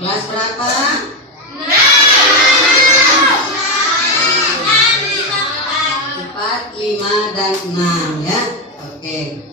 Kelas berapa? 4, 5, dan 6 ya. Oke.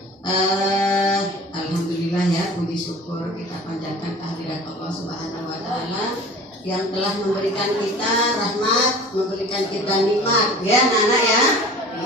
Alhamdulillah ya, puji syukur kita panjatkan kehadirat Allah Subhanahu wa taala yang telah memberikan kita rahmat, memberikan kita nikmat ya anak-anak ya.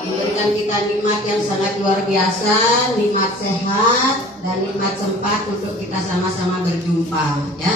Memberikan kita nikmat yang sangat luar biasa, nikmat sehat dan nikmat sempat untuk kita sama-sama berjumpa ya.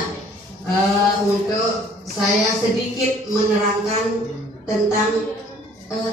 Untuk saya sedikit menerangkan tentang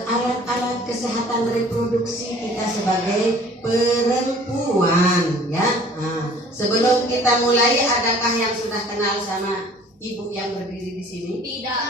alat-alat kesehatan reproduksi kita sebagai perempuan ya. Nah, sebelum kita mulai, adakah yang sudah kenal sama ibu yang berdiri di sini? Tidak.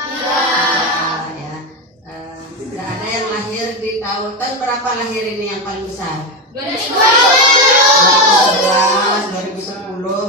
Ya. Tidak ada yang lahir di tahun berapa lahir ini yang paling besar? 2010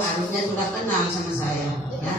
harusnya sudah kenal sama saya ya.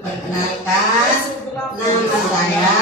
Perkenalkan, nama saya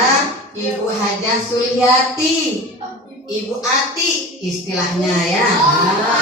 Ibu Hajah Suliati, Ibu Ati istilahnya ya.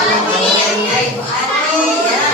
Namanya Ibu Ati ya,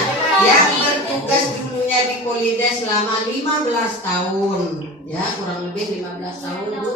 yang bertugas dulunya di Polides selama 15 tahun ya, kurang lebih 15 tahun Bu.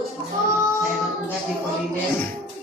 Saya bertugas di Polides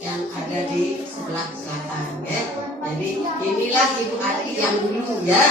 yang ada di sebelah selatan ya. Jadi inilah Ibu Ati yang dulu ya.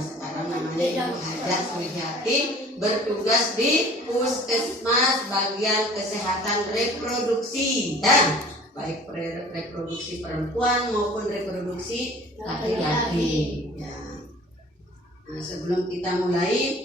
Sekarang namanya Ibu Hajah Suliati, bertugas di Puskesmas bagian kesehatan reproduksi ya, baik reproduksi perempuan maupun reproduksi laki-laki ya. Nah, sebelum kita mulai,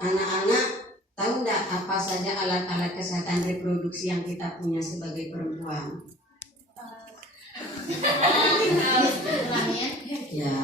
anak-anak tahu enggak apa saja alat-alat kesehatan reproduksi yang kita punya sebagai perempuan? Ya.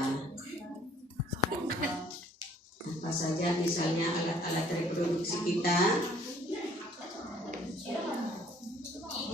Apa saja misalnya alat-alat reproduksi kita?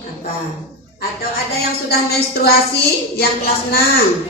Apa? Atau ada yang sudah menstruasi yang kelas 6?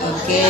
Oke,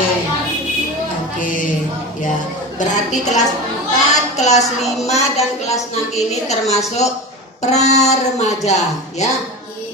ya. Berarti kelas 4, kelas 5 dan kelas 6 ini termasuk pra-remaja ya.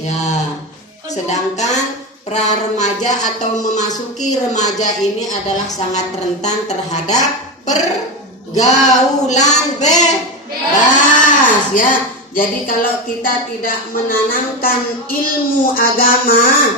Ya. Sedangkan pra-remaja atau memasuki remaja ini adalah sangat rentan terhadap pergaulan bebas ya. Jadi kalau kita tidak menanamkan ilmu agama,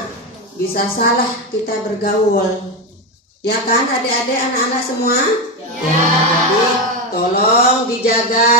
bisa salah kita bergaul. Ya kan adik-adik, anak-anak semua? Ya, jadi tolong dijaga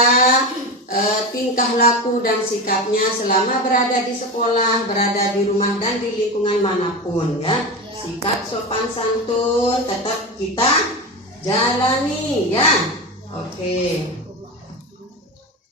tingkah laku dan sikapnya selama berada di sekolah, berada di rumah dan di lingkungan manapun ya. Sikap sopan santun tetap kita jalani ya. Oke.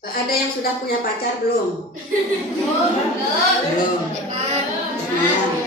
Ada yang sudah punya pacar belum? Belum.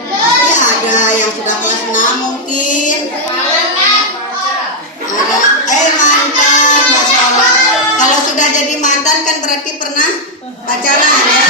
Tapi ada yang sudah kelas 6 mungkin. Ada mantan, Masya Allah. Kalau sudah jadi mantan kan berarti pernah pacaran ya.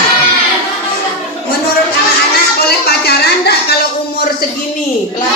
Menurut anak-anak boleh pacaran enggak kalau umur segini? Ya.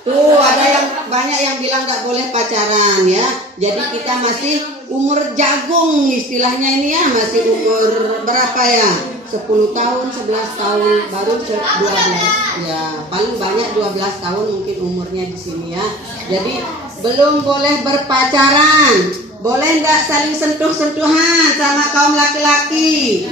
Tuh ada yang banyak yang bilang nggak boleh pacaran ya. Jadi kita masih umur jagung istilahnya ini ya, masih umur berapa ya? 10 tahun, 11 tahun, baru 12 ya, paling banyak 12 tahun mungkin umurnya di sini ya. Jadi belum boleh berpacaran. Boleh nggak saling sentuh-sentuhan sama kaum laki-laki?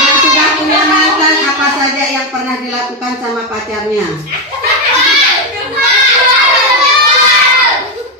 Yang sudah punya mantan, apa saja yang pernah dilakukan sama pacarnya?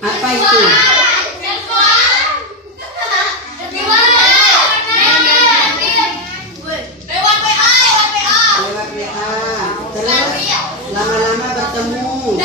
Apa itu? Lewat WA. Terus lama-lama bertemu.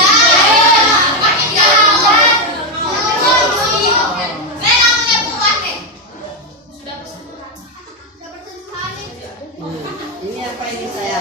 Ini apa ini saya?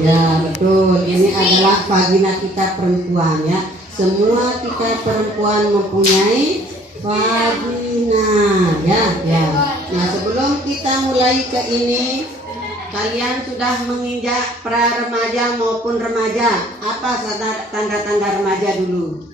Ya betul, ini adalah vagina kita perempuan ya. Semua kita perempuan mempunyai vagina ya. Nah sebelum kita mulai ke ini, kalian sudah menginjak pra-remaja maupun remaja. Apa tanda-tanda remaja dulu?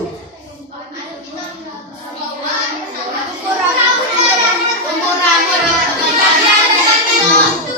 tahu?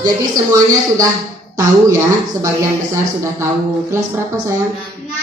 Jadi semuanya sudah tahu ya, sebagian besar sudah tahu. Kelas berapa sayang?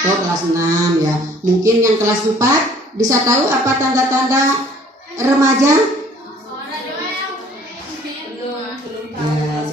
Oh, kelas 6 ya. Mungkin yang kelas 4 bisa tahu apa tanda-tanda remaja?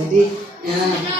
Jadi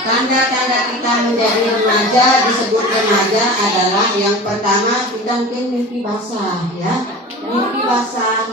tanda-tanda kita menjadi remaja, disebut remaja adalah yang pertama kita mungkin mimpi basah ya. Mimpi basah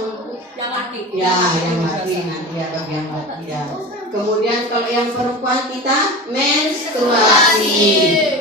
yang laki. Ya, yang laki nanti ya bagian laki ya. Kemudian kalau yang perempuan kita menstruasi.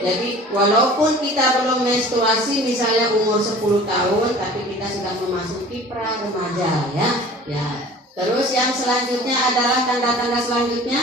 Jadi walaupun kita belum menstruasi misalnya umur 10 tahun tapi kita sudah memasuki pra remaja ya. Ya. Terus yang selanjutnya adalah tanda-tanda selanjutnya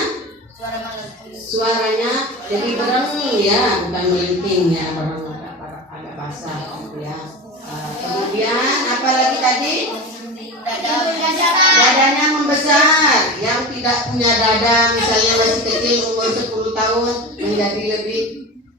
suaranya jadi bereng ya, bukan melingking ya, bereng agak basah ya. Kemudian apa lagi tadi? Dadanya membesar. Yang tidak punya dada misalnya masih kecil umur 10 tahun menjadi lebih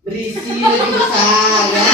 berisi, lebih besar ya.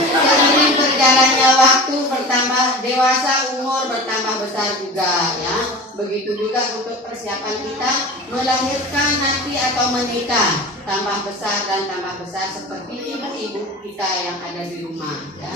Seiring berjalannya waktu bertambah dewasa, umur bertambah besar juga ya. Begitu juga untuk persiapan kita melahirkan nanti atau menikah, tambah besar dan tambah besar seperti ibu-ibu kita yang ada di rumah ya.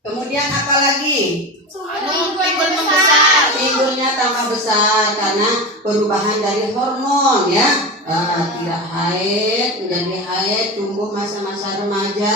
Kemudian apa lagi? Pinggul membesar. Pinggulnya tambah besar karena perubahan dari hormon ya. Tidak haid menjadi haid, tumbuh masa-masa remaja,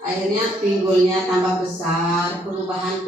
akhirnya pinggulnya tambah besar, perubahan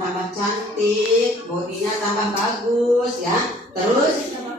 tambah cantik, bodinya tambah bagus ya. Terus tumbuh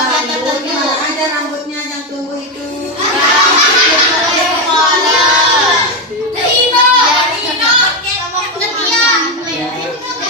rambutnya, mana ada rambutnya yang tumbuh itu?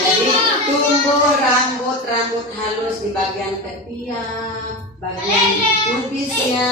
Jadi tumbuh rambut halus di bagian ketiak, bagian pubisnya,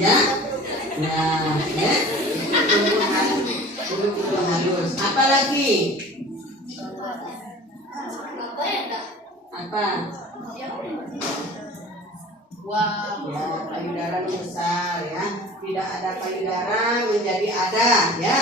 ya. Nah, ya. Tumbuh halus. Apa lagi? Apa? Wow. Ya, payudara besar ya. Tidak ada payudara menjadi ada ya.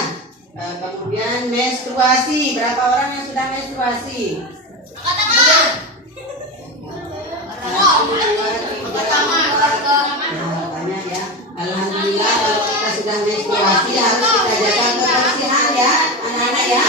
Kemudian menstruasi. Berapa orang yang sudah menstruasi? Banyak ya. Alhamdulillah kalau kita sudah menstruasi harus kita jaga kebersihan ya, anak-anak ya.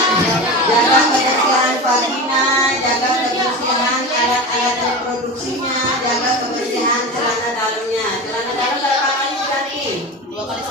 Jaga kebersihan vagina, jaga kebersihan alat-alat reproduksinya, jaga kebersihan celana dalamnya. Celana dalam berapa kali diganti? 2 kali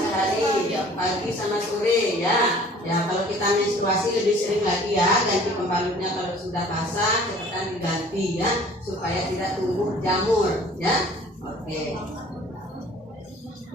sehari, pagi sama sore ya. Ya kalau kita menstruasi lebih sering lagi ya, ganti pembalutnya kalau sudah basah cepetan diganti ya, supaya tidak tumbuh jamur ya. Oke.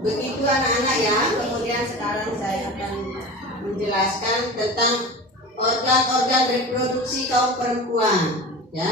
Begitu anak-anak ya. Kemudian sekarang saya akan menjelaskan tentang organ-organ reproduksi kaum perempuan ya.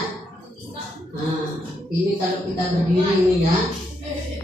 Nah, ini kalau kita berdiri ini ya,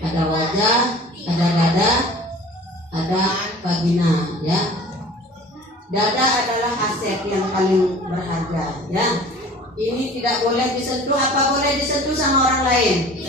ada wajah, ada dada, ada vagina ya. Dada adalah aset yang paling berharga ya. Ini tidak boleh disentuh. Apa boleh disentuh sama orang lain?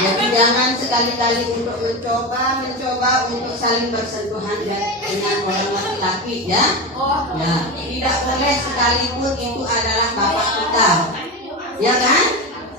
Jadi jangan sekali-kali untuk mencoba untuk saling bersentuhan dengan orang laki-laki ya. Ya, tidak boleh sekalipun itu adalah bapak kita. Ya kan?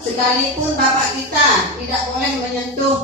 Sekalipun bapak kita tidak boleh menyentuh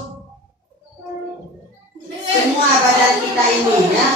semua badan kita ini ya.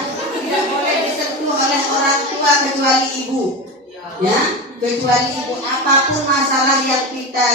Tidak boleh disentuh oleh orang tua kecuali ibu. Ya, kecuali ibu. Apapun masalah yang kita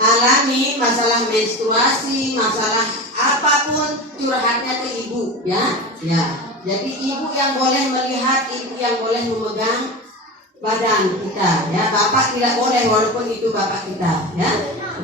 alami, masalah menstruasi, masalah apapun, curhatnya ke ibu ya. Ya. Jadi ibu yang boleh melihat, ibu yang boleh memegang badan kita ya. Bapak tidak boleh walaupun itu bapak kita ya.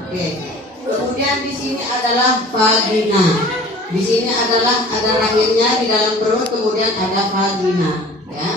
Oke. Kemudian di sini adalah vagina. Di sini adalah ada rahimnya di dalam perut, kemudian ada vagina ya.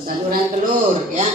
Saluran telur ya.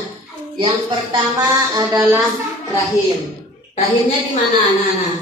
Yang pertama adalah rahim. Rahimnya di mana anak-anak?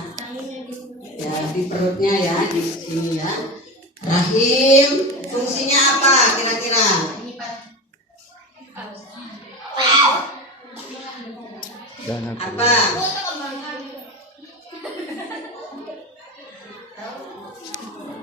Ya, di perutnya ya, di sini ya. Rahim fungsinya apa kira-kira? Apa?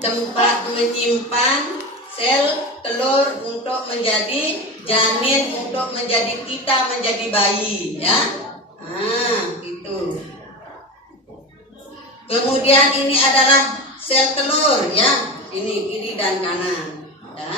Tempat menyimpan sel telur untuk menjadi janin, untuk menjadi kita menjadi bayi, ya. Gitu. Kemudian ini adalah sel telur, ya. Ini kiri dan kanan, ya.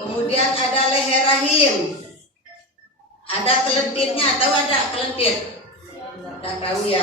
Kemudian ada leher rahim. Ada kelentitnya, tahu ada kelentit? Tak tahu ya.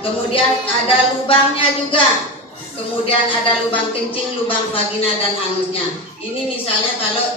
Kemudian ada lubangnya juga. Kemudian ada lubang kencing, lubang vagina dan anusnya. Ini misalnya kalau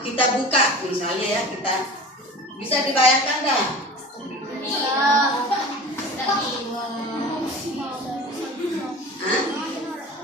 kita buka, misalnya ya, kita bisa dibayangkan dah?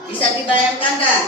Bisa dibayangkan dah?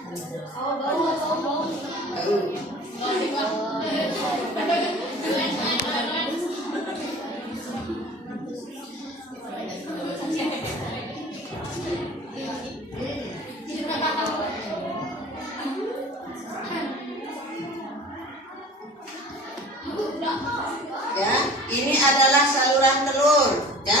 Ya, ini adalah saluran telur, ya.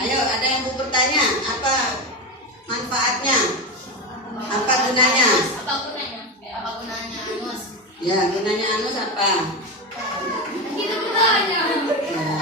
Ayo, ada yang mau bertanya? Apa manfaatnya? Apa gunanya? Apa gunanya anus? Ya, gunanya anus apa? Ya.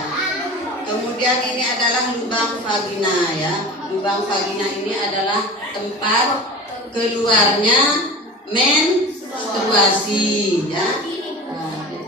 Kemudian ini adalah lubang vagina, ya. Lubang vagina ini adalah tempat keluarnya menstruasi, ya.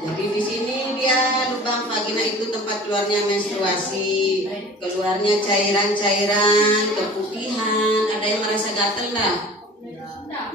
Jadi di sini dia lubang vagina itu tempat keluarnya menstruasi, keluarnya cairan-cairan, keputihan. Ada yang merasa gatel enggak?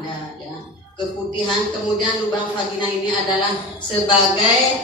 Nah, ya. Keputihan. Kemudian lubang vagina ini adalah sebagai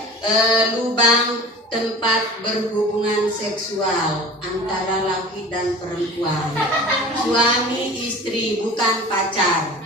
lubang tempat berhubungan seksual antara laki dan perempuan, suami istri, bukan pacar.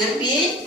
Ngerti?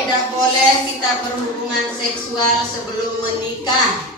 Tidak boleh kita berhubungan seksual sebelum menikah.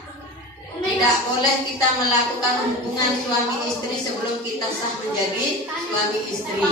Tidak boleh kita melakukan hubungan suami istri sebelum kita sah menjadi suami istri.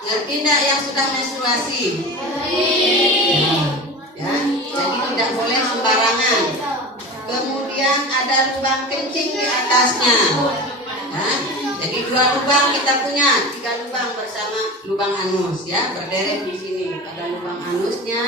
Ngerti tidak yang sudah menstruasi? Ya, jadi tidak boleh sembarangan. Kemudian ada lubang kencing di atasnya. Ya, jadi 2 lubang kita punya, 3 lubang bersama lubang anus, ya, berderet di sini. Ada lubang anusnya,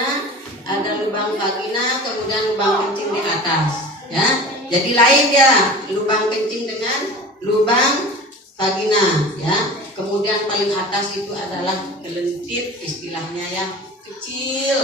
ada lubang vagina, kemudian lubang kencing di atas. Ya, jadi lain ya, lubang kencing dengan lubang vagina, ya. Kemudian paling atas itu adalah kelentit, istilahnya ya, kecil,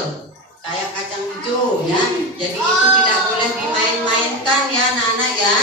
kayak kacang hijau, ya. Jadi itu tidak boleh dimain-mainkan ya anak-anak ya.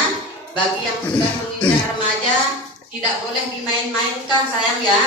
Bagi yang sudah menginjak remaja tidak boleh dimain-mainkan sayang ya.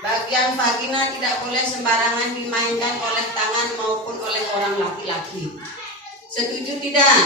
Bagian vagina tidak boleh sembarangan dimainkan oleh tangan maupun oleh orang laki-laki. Setuju tidak?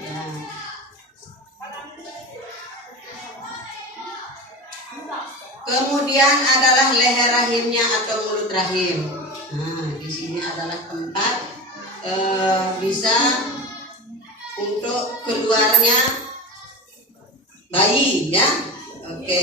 Ya. Kemudian adalah leher rahimnya atau mulut rahim. Nah, di sini adalah tempat bisa untuk keluarnya bayi, ya. Oke.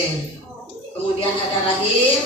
Kemudian ada rahim,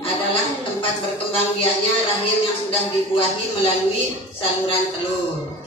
adalah tempat berkembang biaknya rahim yang sudah dibuahi melalui saluran telur.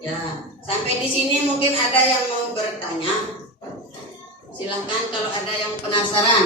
Ya, sampai di sini mungkin ada yang mau bertanya. Silahkan kalau ada yang penasaran.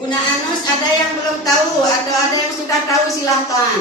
Guna anus ada yang belum tahu atau ada yang sudah tahu, silahkan.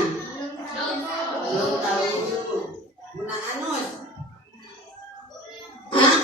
Belum tahu. Guna anus. Hah?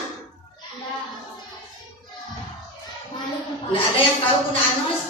Nggak ada yang tahu guna anus?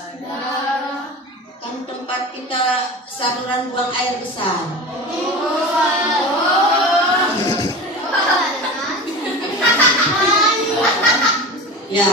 Kan tempat kita saluran buang air besar. Ya.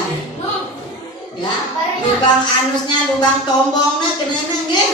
Ya, lubang anusnya lubang tombongnya kenapa nggih?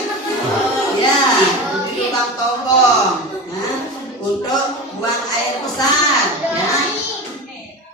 Ya, jadi lubang tombong, ya, untuk buang air besar, ya.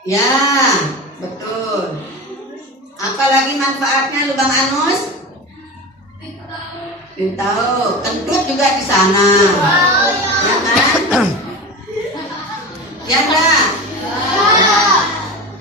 Ya, betul. Apalagi manfaatnya lubang anus? Tahu, kentut juga di sana. Ya kan? Ya enggak?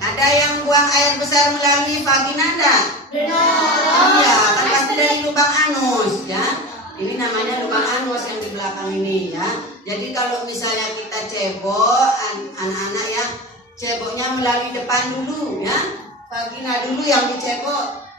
Ada yang buang air besar melalui vagina enggak? Iya, kan pasti dari lubang anus ya. Ini namanya lubang anus yang di belakang ini ya. Jadi kalau misalnya kita cebok, anak-anak ya, ceboknya melalui depan dulu ya. Vagina dulu yang dicebok,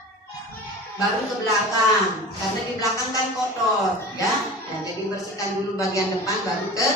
baru ke belakang. Karena di belakang kan kotor ya. Jadi bersihkan dulu bagian depan, baru ke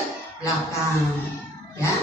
belakang ya.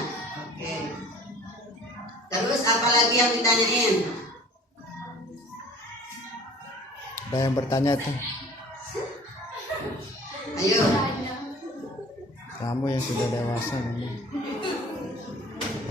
Oke. Terus apa lagi yang ditanyain? Ada yang bertanya tuh. Ayo. Kamu yang sudah dewasa kamu.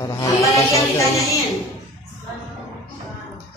Hal-hal Apa apa lagi yang saja? ditanyain?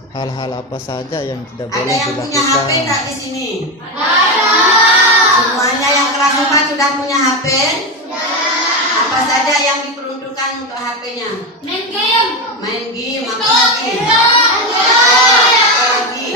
Hal-hal apa saja yang tidak Ada boleh yang punya HP dilakukan? enggak di sini? Semuanya yang kelas 4 sudah punya HP? Apa saja yang diperuntukkan untuk HP-nya? Main game. Main game, apa lagi? Apa lagi?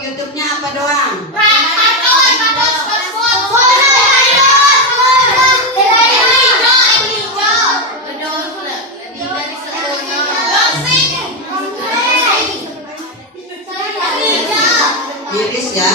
YouTube-nya apa doang? Miris ya.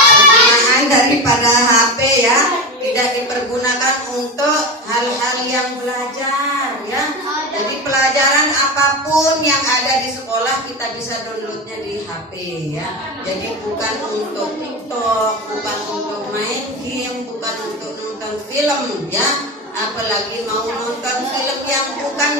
Penggunaan daripada HP ya tidak dipergunakan untuk hal-hal yang belajar ya. Jadi pelajaran apapun yang ada di sekolah kita bisa downloadnya di HP ya. Jadi bukan untuk TikTok, bukan untuk main game, bukan untuk nonton film ya. Apalagi mau nonton film yang bukan,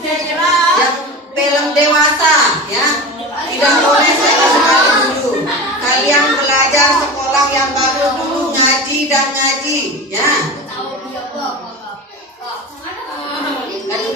yang film dewasa ya. Tidak boleh sekali dulu. Kalian belajar sekolah yang bagus dulu, ngaji dan ngaji ya. Lalu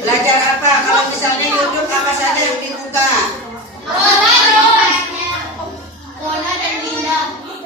belajar apa? Kalau misalnya YouTube apa saja yang dibuka?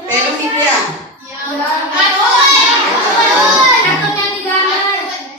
Film itu ya.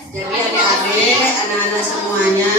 Jadi adik-adik, anak-anak semuanya,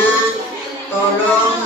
tolong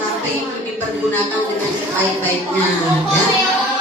HP itu dipergunakan dengan sebaik-baiknya ya.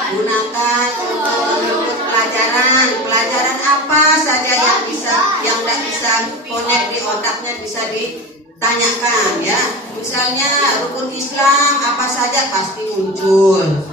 Gunakan untuk menuntut pelajaran apa saja yang tidak bisa connect di otaknya bisa ditanyakan ya. Misalnya rukun Islam apa saja pasti muncul.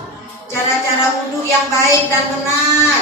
Cara-cara wudhu yang baik dan benar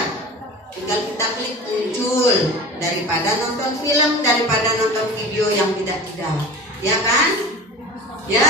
tinggal kita klik muncul. Daripada nonton film, daripada nonton video yang tidak ya kan? Ya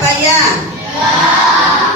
Pak ya.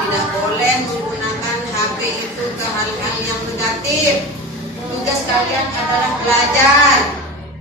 Tidak boleh menggunakan HP itu ke hal-hal yang negatif. Tugas kalian adalah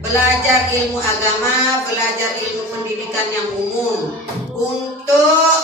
belajar ilmu agama, belajar ilmu pendidikan yang umum untuk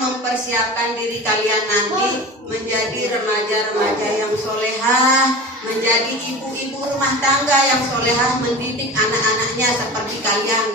mempersiapkan diri kalian nanti menjadi remaja-remaja yang solehah, menjadi ibu-ibu rumah tangga yang solehah, mendidik anak-anaknya seperti kalian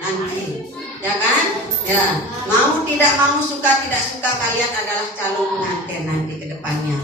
nanti, ya kan? Ya, mau tidak mau, suka tidak suka, kalian adalah calon pengantin nanti ke depannya.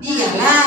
Iyalah,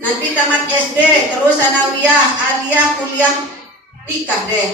nanti tamat SD, terus sanawiyah, aliyah, kuliah, nikah deh.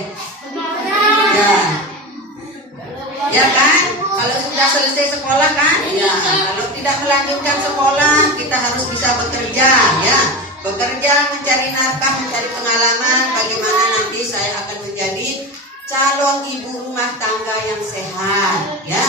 Ya kan? Kalau sudah selesai sekolah kan? Ya, kalau tidak melanjutkan sekolah, kita harus bisa bekerja, ya. Bekerja, mencari nafkah, mencari pengalaman, bagaimana nanti saya akan menjadi calon ibu rumah tangga yang sehat, ya.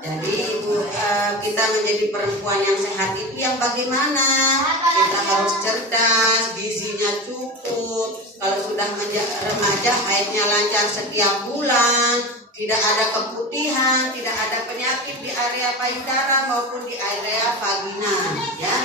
Jadi kita menjadi perempuan yang sehat itu yang bagaimana? Kita harus cerdas, gizinya cukup. Kalau sudah remaja, haidnya lancar setiap bulan, tidak ada keputihan, tidak ada penyakit di area payudara maupun di area vagina, ya.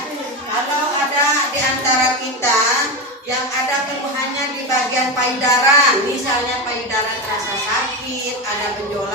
Kalau ada di antara kita yang ada keluhannya di bagian payudara, misalnya payudara terasa sakit, ada benjolan